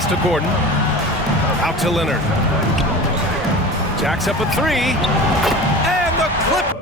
Pass to Gordon. Out to Leonard. Jacks up a three. And the clip.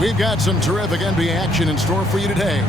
We've got some terrific NBA action in store for you today.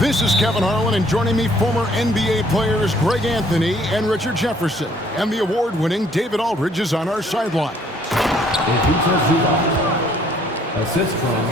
This is Kevin Harlan, and joining me, former NBA players Greg Anthony and Richard Jefferson. And the award-winning David Aldridge is on our sideline.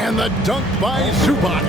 And the dunk by Zubac.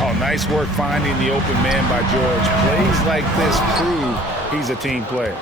Oh, nice work finding the open man by George. Plays like this prove he's a team player.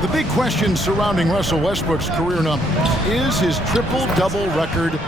The big question surrounding Russell Westbrook's career numbers is his triple-double record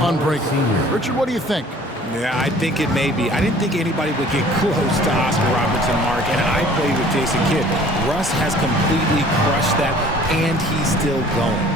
unbreakable. Richard, what do you think? Yeah, I think it may be. I didn't think anybody would get close to Oscar Robertson, Mark, and I played with Jason Kidd. Russ has completely crushed that, and he's still going.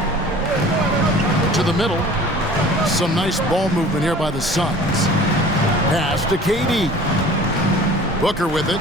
To the middle. Some nice ball movement here by the Suns. Pass to KD. Booker with it.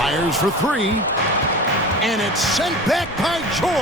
Fires for three. And it's sent back by George.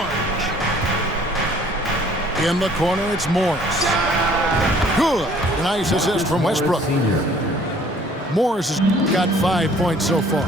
In the corner, it's Morris. Good. Nice assist from Westbrook. Morris has got 5 points so far.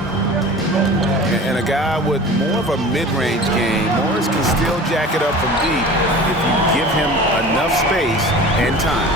And a guy with more of a mid-range game, Morris can still jack it up from deep if you give him enough space and time.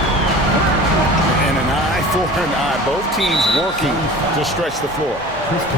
And an eye for an eye. Both teams working to stretch the floor.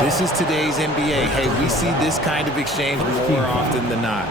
This is today's NBA. Hey, we see this kind of exchange more often than not.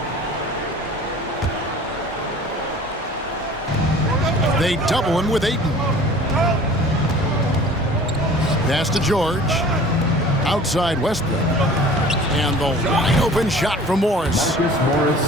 They double him with Ayton. Pass to George. Outside Westbrook. And the wide open shot from Morris.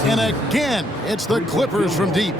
And again, it's the Clippers from deep.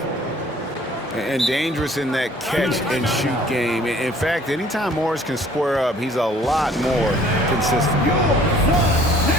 And dangerous in that catch-and-shoot game. In fact, anytime Morris can square up, he's a lot more consistent.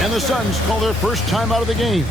And the Suns call their first time out of the game.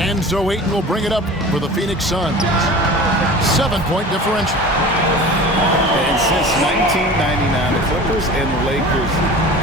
And so Ayton will bring it up for the Phoenix Suns. 7-point differential. And since 1999, the Clippers and the Lakers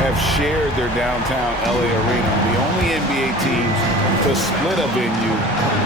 have shared their downtown LA arena. The only NBA teams to split a venue,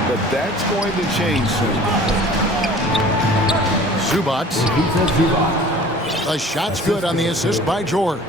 but that's going to change soon. Zubac. The shot's good on the assist by George.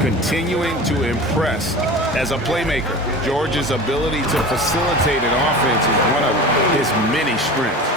Continuing to impress as a playmaker. George's ability to facilitate an offense is one of his many strengths.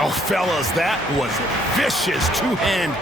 Oh, fellas, that was a vicious two-hand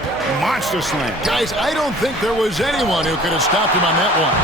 monster slam. Guys, I don't think there was anyone who could have stopped him on that one.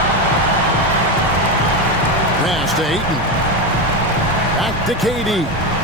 Pass to Ayton. Back to KD.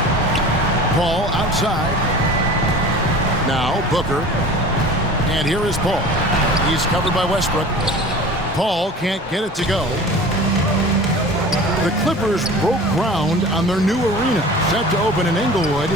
Paul outside. Now Booker. And here is Paul. He's covered by Westbrook. Paul can't get it to go. The Clippers broke ground on their new arena, set to open in Inglewood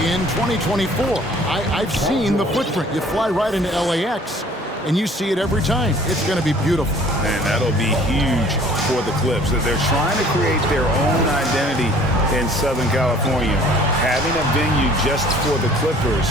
in 2024. I've seen the footprint. You fly right into LAX, and you see it every time. It's going to be beautiful. And that'll be huge for the Clips. They're trying to create their own identity in Southern California. Having a venue just for the Clippers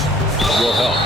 will help.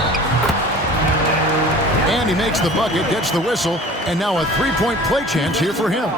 And he makes the bucket, gets the whistle, and now a three-point play chance here for him.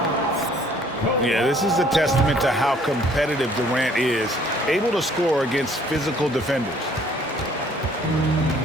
Yeah, this is a testament to how competitive Durant is, able to score against physical defenders.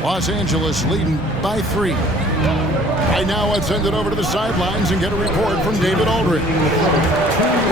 Los Angeles leading by 3. Right now, let's send it over to the sidelines and get a report from David Aldridge.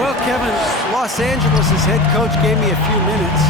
Well, Kevin, Los Angeles' head coach gave me a few minutes.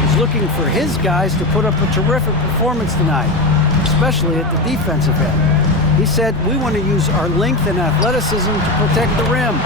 He's looking for his guys to put up a terrific performance tonight, especially at the defensive end. He said, we want to use our length and athleticism to protect the rim,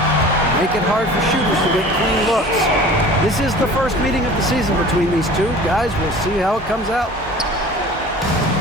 make it hard for shooters to get clean looks. This is the first meeting of the season between these two guys. We'll see how it comes out.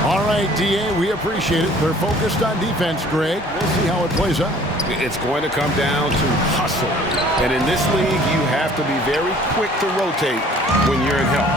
All right, D.A., we appreciate it. They're focused on defense, Greg. We'll see how it plays out. It's going to come down to hustle. And in this league, you have to be very quick to rotate when you're in help.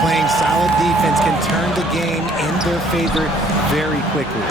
Playing solid defense can turn the game in their favor very quickly.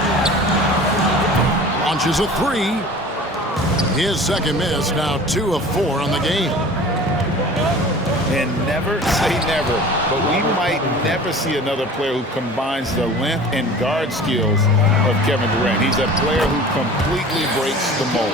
Launches a 3. His second miss, now 2 of 4 on the game. And never say never, but we might never see another player who combines the length and guard skills of Kevin Durant. He's a player who completely breaks the mold.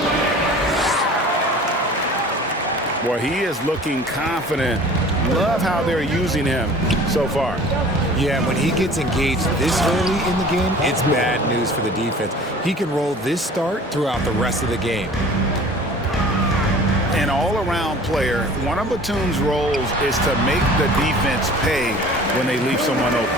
Boy, he is looking confident. Love how they're using him so far. Yeah, when he gets engaged this early in the game, it's bad news for the defense. He can roll this start throughout the rest of the game. An all-around player, one of Batum's roles is to make the defense pay when they leave someone open.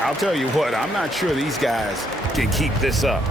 I'll tell you what, I'm not sure these guys can keep this up.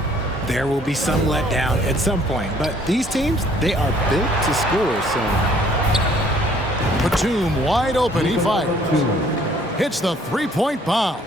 There will be some letdown at some point, but these teams, they are built to score, so. Batum wide open, he fires. Hits the three-point bomb.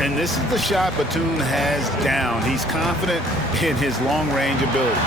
And this is the shot Batum has down. He's confident in his long-range ability.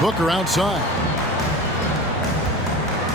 Booker outside.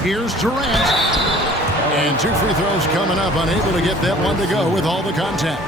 Here's Durant. And 2 free throws coming up, unable to get that one to go with all the contact.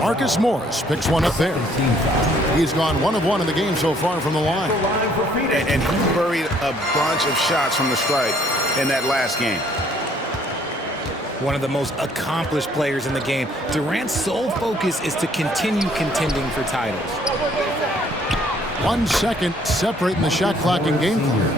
Marcus Morris picks one up there. He's gone 1 of 1 in the game so far from the line. And he buried a bunch of shots from the stripe in that last game. One of the most accomplished players in the game. Durant's sole focus is to continue contending for titles. 1 second separating the shot clock and game clock.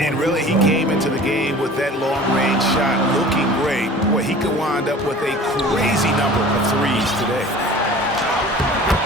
And really, he came into the game with that long-range shot looking great. Boy, he could wind up with a crazy number of threes today.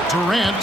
Durant.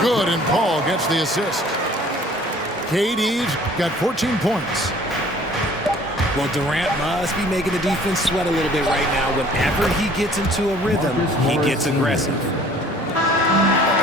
Good, and Paul gets the assist. KD's got 14 points. Well, Durant must be making the defense sweat a little bit right now. Whenever he gets into a rhythm, he gets aggressive.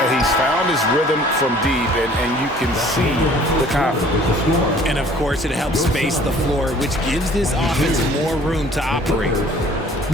He's found his rhythm from deep, and you can see the confidence. And, of course, it helps space the floor, which gives this offense more room to operate.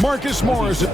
Marcus Morris.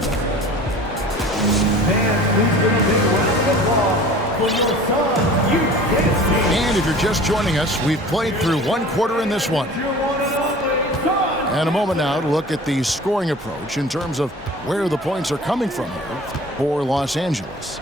And if you're just joining us, we've played through 1 quarter in this one. And a moment now to look at the scoring approach in terms of where the points are coming from here for Los Angeles.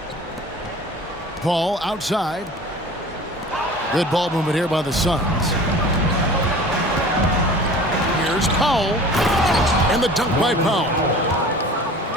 Paul outside. Good ball movement here by the Suns. Here's Powell. And the dunk by Powell.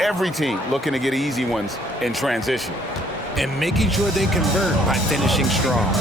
Every team looking to get easy ones in transition. And making sure they convert by finishing strong.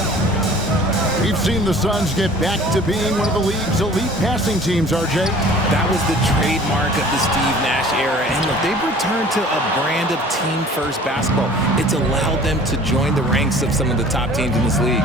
We've seen the Suns get back to being one of the league's elite passing teams, RJ. That was the trademark of the Steve Nash era. And look, they've returned to a brand of team-first basketball. It's allowed them to join the ranks of some of the top teams in this league.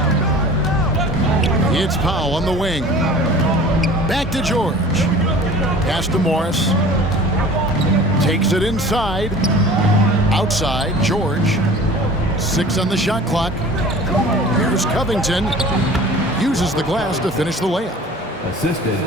It's Powell on the wing. Back to George. Pass to Morris. Takes it inside. Outside, George. 6 on the shot clock. Here's Covington. Uses the glass to finish the layup. Assistant.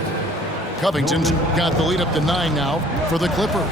Covington's got the lead up to 9 now for the Clippers.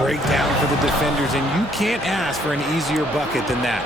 Breakdown for the defenders, and you can't ask for an easier bucket than that.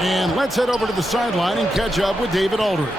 And let's head over to the sideline and catch up with David Aldridge.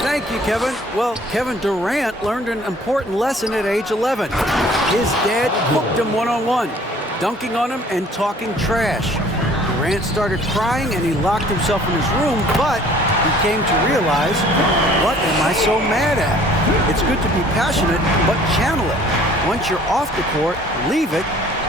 Thank you, Kevin. Well, Kevin Durant learned an important lesson at age 11. His dad hooked him one-on-one, dunking on him and talking trash. Durant started crying and he locked himself in his room, but he came to realize, what am I so mad at? It's good to be passionate, but channel it. Once you're off the court, leave it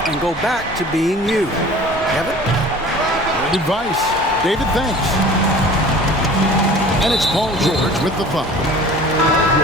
and go back to being you. Kevin? Good advice. David, thanks. And it's Paul George with the foul.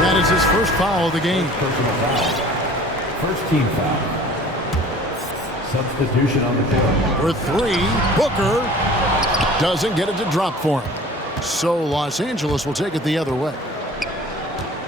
That is his first foul of the game. Personal foul. First team foul. Substitution on the court. For 3, Booker doesn't get it to drop for him. So Los Angeles will take it the other way.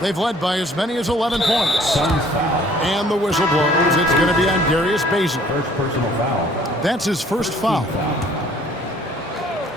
They've led by as many as 11 points. And the whistle blows. It's going to be on Darius Bazley. First personal foul. That's his first foul.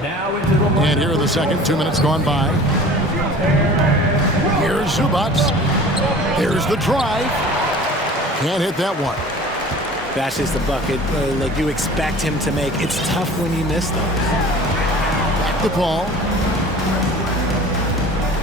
Now into the line. And here in the second, 2 minutes gone by. Here's Zubac. Here's the drive. Can't hit that one. That's just the bucket like you expect him to make. It's tough when you miss those. Back to Paul.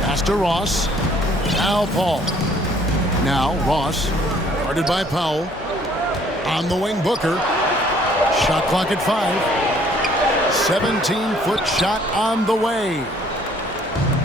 Pass to Ross. Now Paul. Now Ross. Guarded by Powell. On the wing, Booker. Shot clock at 5. 17-foot shot on the way.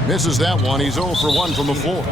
Misses that one. He's 0 for 1 from the floor.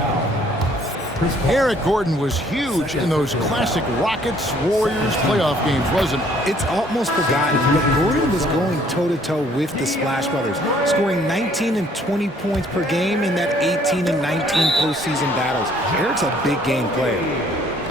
Eric Gordon was huge in those classic Rockets-Warriors playoff games, wasn't it? It's almost forgotten, but Gordon was going toe-to-toe with the Splash Brothers, scoring 19 and 20 points per game in that 18 and 19 postseason battles. Eric's a big game player.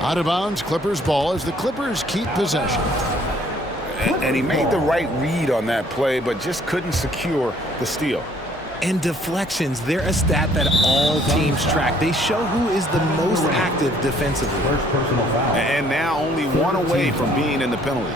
Out of bounds, Clippers ball as the Clippers keep possession. And he made the right read on that play, but just couldn't secure the steal. And deflections, they're a stat that all teams track. They show who is the most active defensively. First personal foul. And now only 1 away from being in the penalty.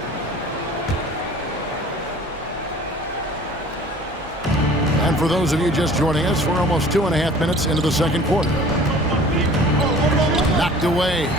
And for those of you just joining us, we're almost 2.5 minutes into the second quarter. Knocked away.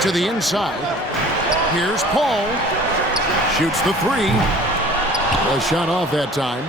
To the inside. Here's Paul. Shoots the 3. A shot off that time.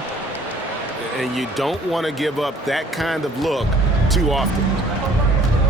And you don't want to give up that kind of look too often.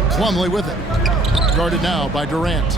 Plumlee with it. Guarded now by Durant.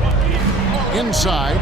Inside.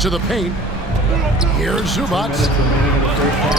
To the paint. Here's Zubac.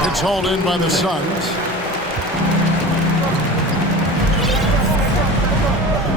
It's hauled in by the Suns.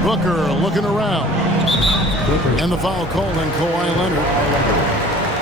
Booker looking around. And the foul called on Kawhi Leonard.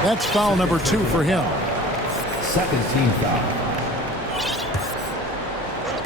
That's foul number 2 for him. Second team foul.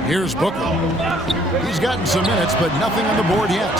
Here's Booker. He's gotten some minutes, but nothing on the board yet.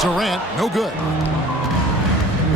Durant, no good.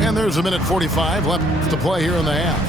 And there's 1:45 left to play here in the half.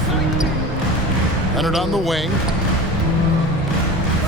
Leonard on the wing.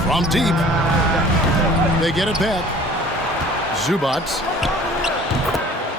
From deep. They get it back. Zubac.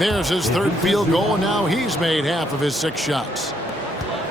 There's his 3rd field goal, and now he's made half of his 6 shots.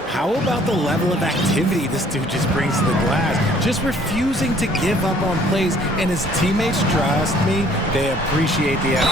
How about the level of activity this dude just brings to the glass? Just refusing to give up on plays, and his teammates, trust me, they appreciate the effort.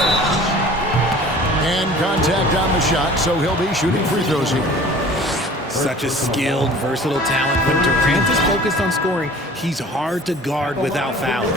And contact on the shot, so he'll be shooting free throws here. Such a skilled, versatile talent. When Durant is focused on scoring, he's hard to guard without fouling.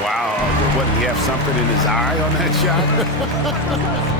Wow, what, did he have something in his eye on that shot?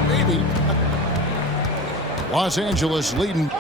Maybe. Los Angeles leading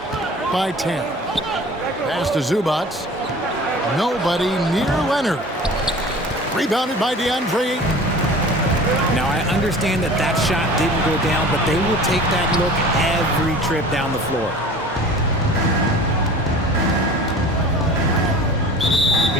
by 10. Pass to Zubac. Nobody near Leonard. Rebounded by DeAndre. Now, I understand that that shot didn't go down, but they will take that look every trip down the floor.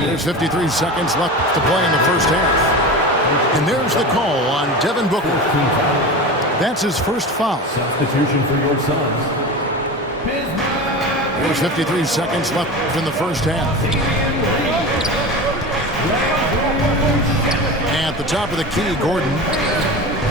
There's 53 seconds left to play in the first half. And there's the call on Devin Booker. That's his first foul. Substitution for your Suns. There's 53 seconds left in the first half. At the top of the key, Gordon.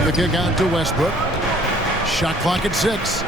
The kick out to Westbrook. Shot clock at 6.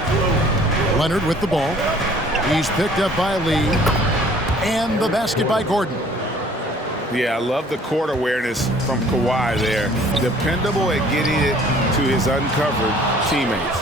Leonard with the ball. He's picked up by Lee. And the basket by Gordon. Yeah, I love the court awareness from Kawhi there. Dependable at getting it to his uncovered teammates.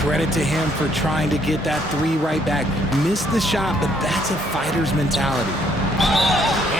Credit to him for trying to get that three right back. Missed the shot, but that's a fighter's mentality.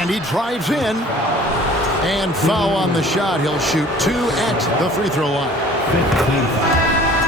And he drives in. And foul on the shot. He'll shoot 2 at the free throw line.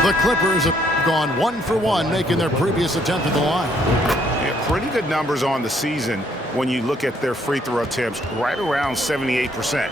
The Clippers have gone 1 for 1, making their previous attempt at the line. Yeah, pretty good numbers on the season when you look at their free throw attempts, right around 78%.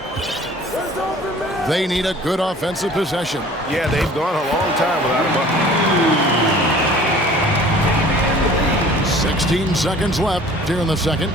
They need a good offensive possession. Yeah, they've gone a long time without a bucket. 16 seconds left here in the second.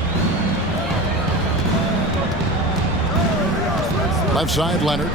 Left side, Leonard.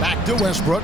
Back to Westbrook.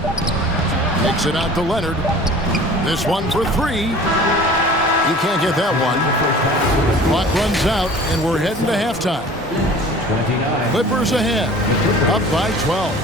Takes it out to Leonard. This one for 3. He can't get that one. Clock runs out, and we're heading to halftime. 29. Clippers ahead, up by 12.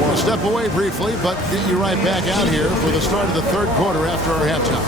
We'll step away briefly, but get you right back out here for the start of the third quarter after our halftime.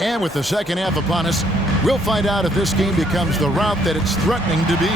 And with the second half upon us, we'll find out if this game becomes the route that it's threatening to be.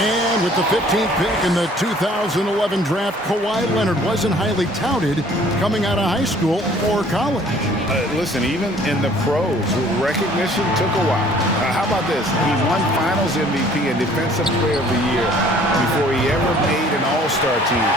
And with the 15th pick in the 2011 draft, Kawhi Leonard wasn't highly touted coming out of high school or college. Listen, even in the pros, recognition took a while. How about this? He won Finals MVP and Defensive Player of the Year before he ever made an All-Star team.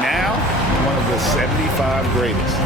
Now, one of the 75 greatest.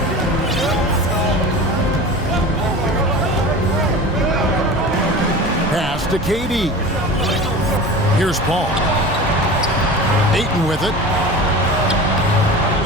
Pass to KD. Here's Paul. Ayton with it.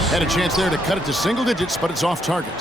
Had a chance there to cut it to single digits, but it's off target.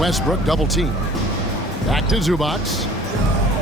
Westbrook double team. Back to Zubac.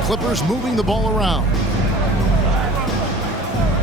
Clippers moving the ball around.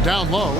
Down low.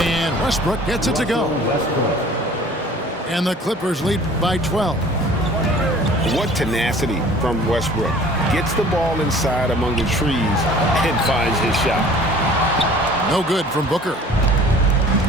And Westbrook gets it to go. And the Clippers lead by 12. What tenacity from Westbrook. Gets the ball inside among the trees and finds his shot. No good from Booker.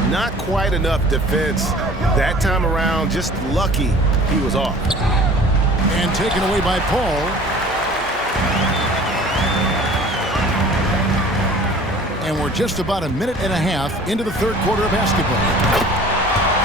Not quite enough defense. That time around, just lucky he was off. And taken away by Paul. And we're just about a minute and a half into the third quarter of basketball.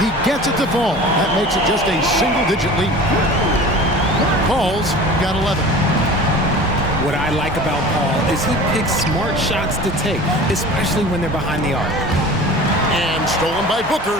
He gets it to fall. That makes it just a single-digit lead. Paul's got 11. What I like about Paul is he picks smart shots to take, especially when they're behind the arc. And stolen by Booker.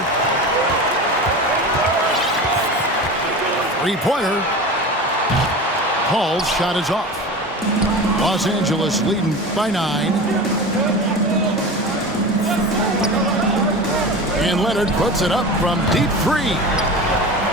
Three-pointer. Paul's shot is off. Los Angeles leading by 9. And Leonard puts it up from deep 3.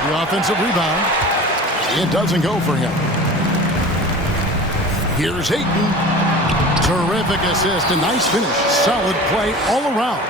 The offensive rebound. It doesn't go for him. Here's Ayton. Terrific assist. A nice finish. Solid play all around.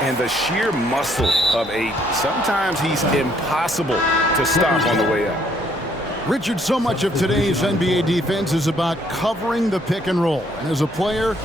And the sheer muscle of Ayton. Sometimes he's impossible to stop on the way up. Richard, so much of today's NBA defense is about covering the pick and roll. And as a player,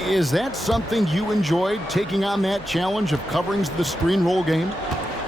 is that something you enjoyed, taking on that challenge of covering the screen roll game?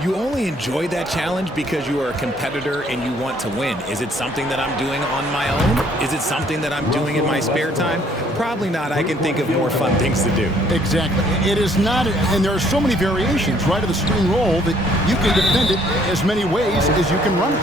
You only enjoy that challenge because you are a competitor and you want to win. Is it something that I'm doing on my own? Is it something that I'm doing in my spare time? Probably not. I can think of more fun things to do. Exactly. It is not, and there are so many variations, right, of the screen roll that you can defend it as many ways as you can run it.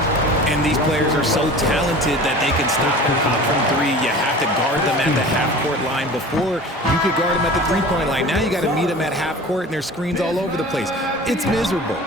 And these players are so talented that they can stop and pop from 3. You have to guard them at the half-court line. Before, you could guard them at the three-point line. Now you got to meet them at half-court, and there's screens all over the place. It's miserable.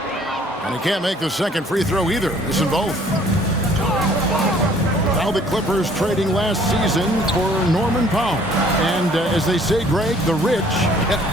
And he can't make the second free throw either. Missing both. Now the Clippers trading last season for Norman Powell. And as they say, Greg, the rich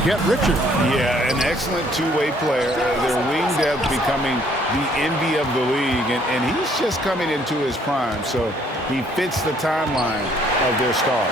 get richer. Yeah, an excellent two-way player. Their wing depth becoming the envy of the league. And he's just coming into his prime. So he fits the timeline of their star.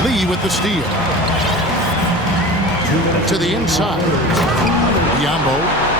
Lee with the steal. To the inside. Biyombo.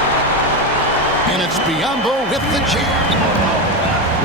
And it's Biyombo with the jam.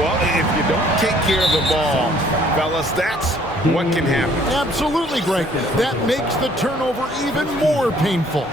Well, if you don't take care of the ball, fellas, that's what can happen. Absolutely, Greg. That makes the turnover even more painful.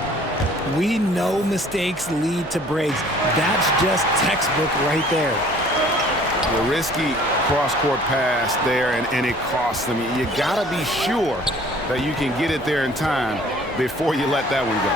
We know mistakes lead to breaks. That's just textbook right there. The risky cross-court pass there, and it costs them. You got to be sure that you can get it there in time before you let that one go.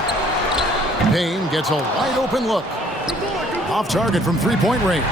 Payne gets a wide-open look. Off target from three-point range.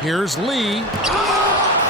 Here's Lee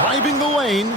driving the lane.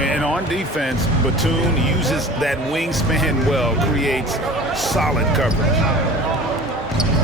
And on defense, Batum uses that wingspan well, creates solid coverage.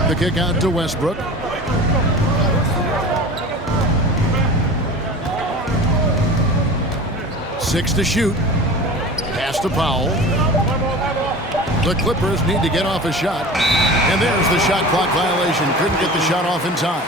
The kick out to Westbrook. Six to shoot. Pass to Powell. The Clippers need to get off a shot. And there's the shot clock violation. Couldn't get the shot off in time.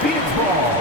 Phoenix ball.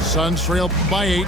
Suns trail by 8.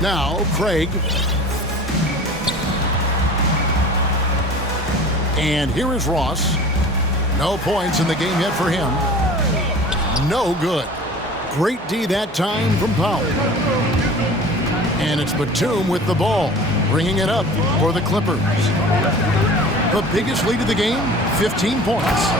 Now Craig. And here is Ross. No points in the game yet for him. No good. Great D that time from Powell. And it's Batum with the ball, bringing it up for the Clippers. The biggest lead of the game, 15 points.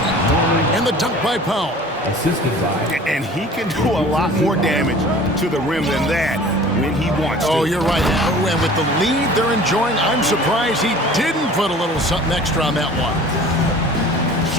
And the dunk by Powell. Assisted by. And he can do a lot more damage to the rim than that when he wants to. Oh, you're right. Oh, and with the lead they're enjoying, I'm surprised he didn't put a little something extra on that one.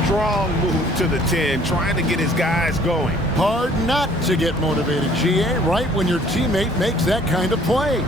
Strong move to the 10, trying to get his guys going. Hard not to get motivated, GA, right when your teammate makes that kind of play.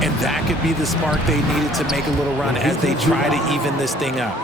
And that could be the spark they needed to make a little run as they try to even this thing up.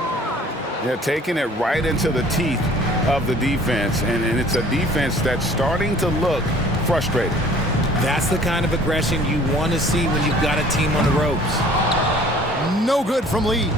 Yeah, taking it right into the teeth of the defense, and it's a defense that's starting to look frustrated. That's the kind of aggression you want to see when you've got a team on the ropes. No good from Lee.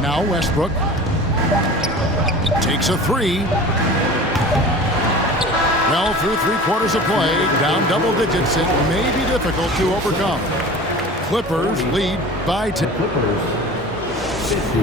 Now Westbrook takes a three. Well, through 3/4 of play, down double digits, it may be difficult to overcome. Clippers lead by 10. Clippers 50.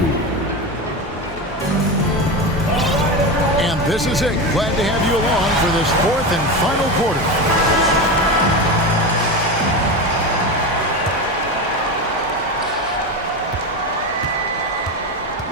And this is it. Glad to have you along for this fourth and final quarter.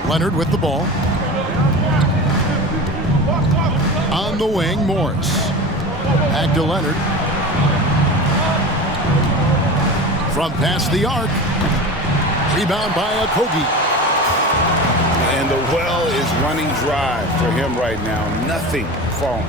Leonard with the ball. On the wing, Morris. Back to Leonard. From past the arc. Rebound by Okogie. And the well is running dry for him right now. Nothing falling.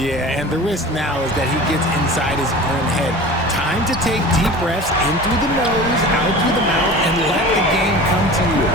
Yeah, and the risk now is that he gets inside his own head. Time to take deep breaths in through the nose, out through the mouth, and let the game come to you.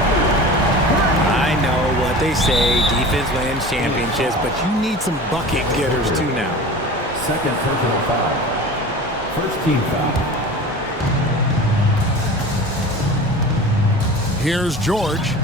I know what they say, defense wins championships, but you need some bucket getters too now. Second personal foul. First team foul. Here's George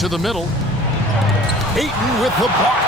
to the middle. Ayton with the block.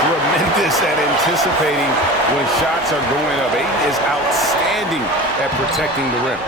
Tremendous at anticipating when shots are going up. Ayton is outstanding at protecting the rim.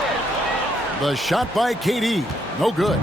The shot by KD. No good.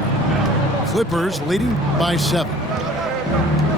Clippers leading by 7.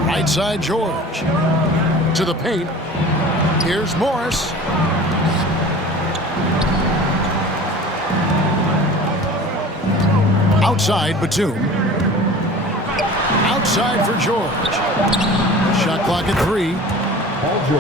Right side George. To the paint. Here's Morris. Outside Batum. Outside for George. Shot clock at 3.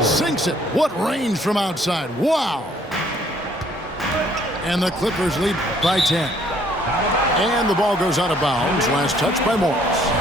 Sinks it. What range from outside. Wow. And the Clippers lead by 10. And the ball goes out of bounds. Last touch by Morris.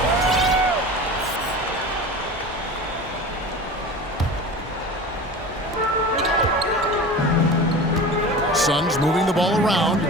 Suns moving the ball around.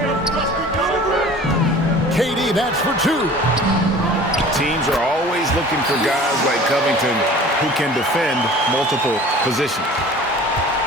KD, that's for 2. Teams are always looking for guys like Covington who can defend multiple positions.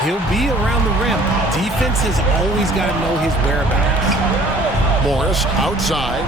He'll be around the rim. Defense has always got to know his whereabouts. Morris outside.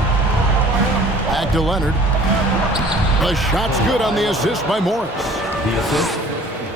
Back to Leonard. The shot's good on the assist by Morris. The assist,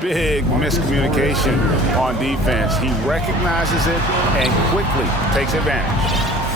big miscommunication on defense. He recognizes it and quickly takes advantage.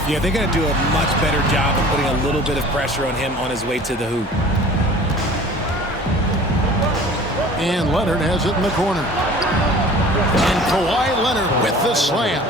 Yeah, they're going to do a much better job of putting a little bit of pressure on him on his way to the hoop. And Leonard has it in the corner. And Kawhi Leonard with the slam.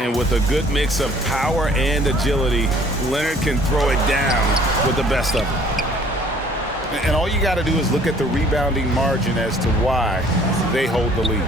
And with a good mix of power and agility, Leonard can throw it down with the best of them. And all you got to do is look at the rebounding margin as to why they hold the lead.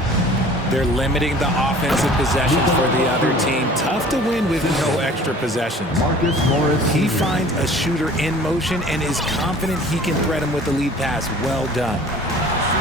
They're limiting the offensive possessions for the other team. Tough to win with no extra possessions. Marcus Morris. He finds a shooter in motion and is confident he can thread him with the lead pass. Well done.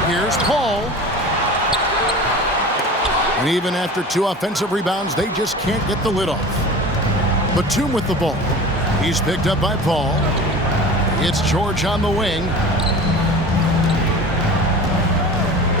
Here's Paul. And even after 2 offensive rebounds, they just can't get the lid off. Batum with the ball. He's picked up by Paul. It's George on the wing.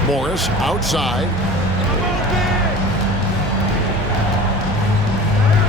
Morris outside.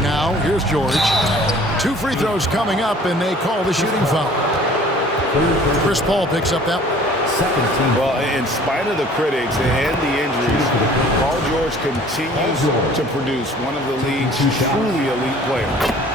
Now, here's George. 2 free throws coming up, and they call the shooting foul. Chris Paul picks up that. Second team. Well, in spite of the critics and the injuries, Paul George continues to produce one of the league's truly elite players.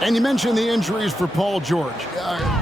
And you mentioned the injuries for Paul George.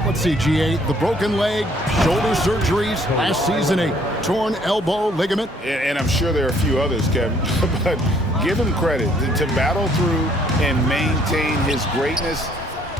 Let's see, G8, the broken leg, shoulder surgeries, last season a torn elbow ligament. And I'm sure there are a few others, Kevin, but give him credit. To battle through and maintain his greatness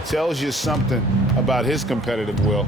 tells you something about his competitive will.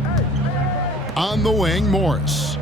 On the wing, Morris.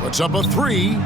Puts up a 3.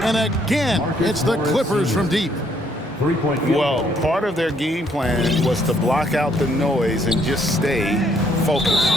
And again, it's the Clippers from deep. 3-point field. Well, part of their game plan was to block out the noise and just stay focused.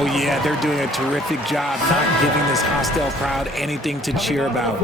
Oh, yeah, they're doing a terrific job not giving this hostile crowd anything to cheer about.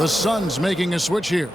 The Suns making a switch here.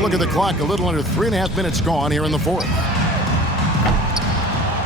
Look at the clock, a little under 3.5 minutes gone here in the 4th.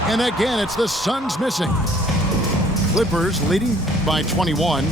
And again, it's the Suns missing. Clippers leading by 21.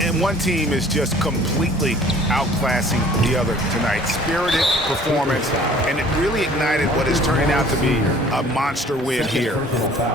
And one team is just completely outclassing the other tonight. Spirited performance, and it really ignited what is turning out to be a monster win here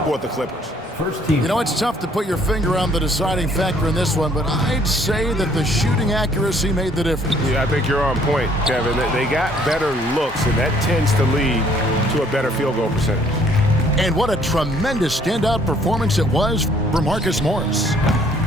for the Clippers. First team. You know, it's tough to put your finger on the deciding factor in this one, but I'd say that the shooting accuracy made the difference. Yeah, I think you're on point, Kevin. They got better looks, and that tends to lead to a better field goal percentage. And what a tremendous standout performance it was for Marcus Morris.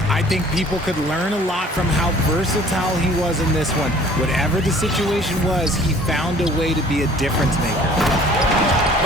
I think people could learn a lot from how versatile he was in this one. Whatever the situation was, he found a way to be a difference maker.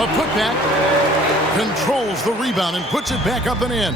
A putback, controls the rebound and puts it back up and in.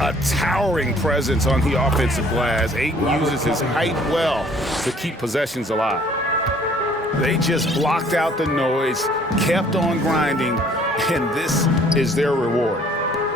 A towering presence on the offensive glass. Ayton uses his height well to keep possessions alive. They just blocked out the noise, kept on grinding, and this is their reward.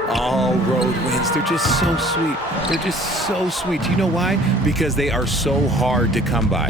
All road wins. They're just so sweet. They're just so sweet. You know why? Because they are so hard to come by.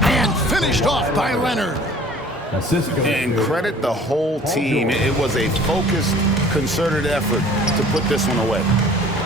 And finished off by Leonard. Assist And credit the whole team. It was a focused, concerted effort to put this one away.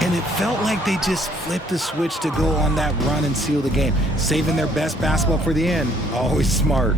And it felt like they just flipped the switch to go on that run and seal the game. Saving their best basketball for the end. Always smart.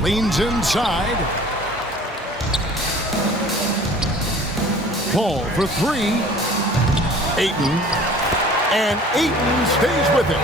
Leans inside. Paul for 3. Ayton. And Ayton stays with it.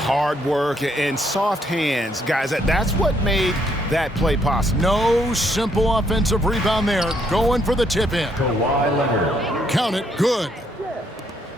Hard work and soft hands. Guys, that's what made that play possible. No simple offensive rebound there. Going for the tip-in. Kawhi Leonard. Count it. Good.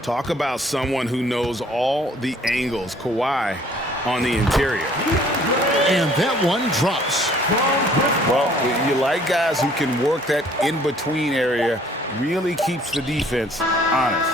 Talk about someone who knows all the angles. Kawhi on the interior. And that one drops. Well, you like guys who can work that in-between area. Really keeps the defense honest.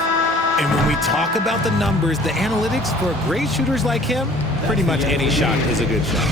And when we talk about the numbers, the analytics for great shooters like him, pretty much any shot is a good shot.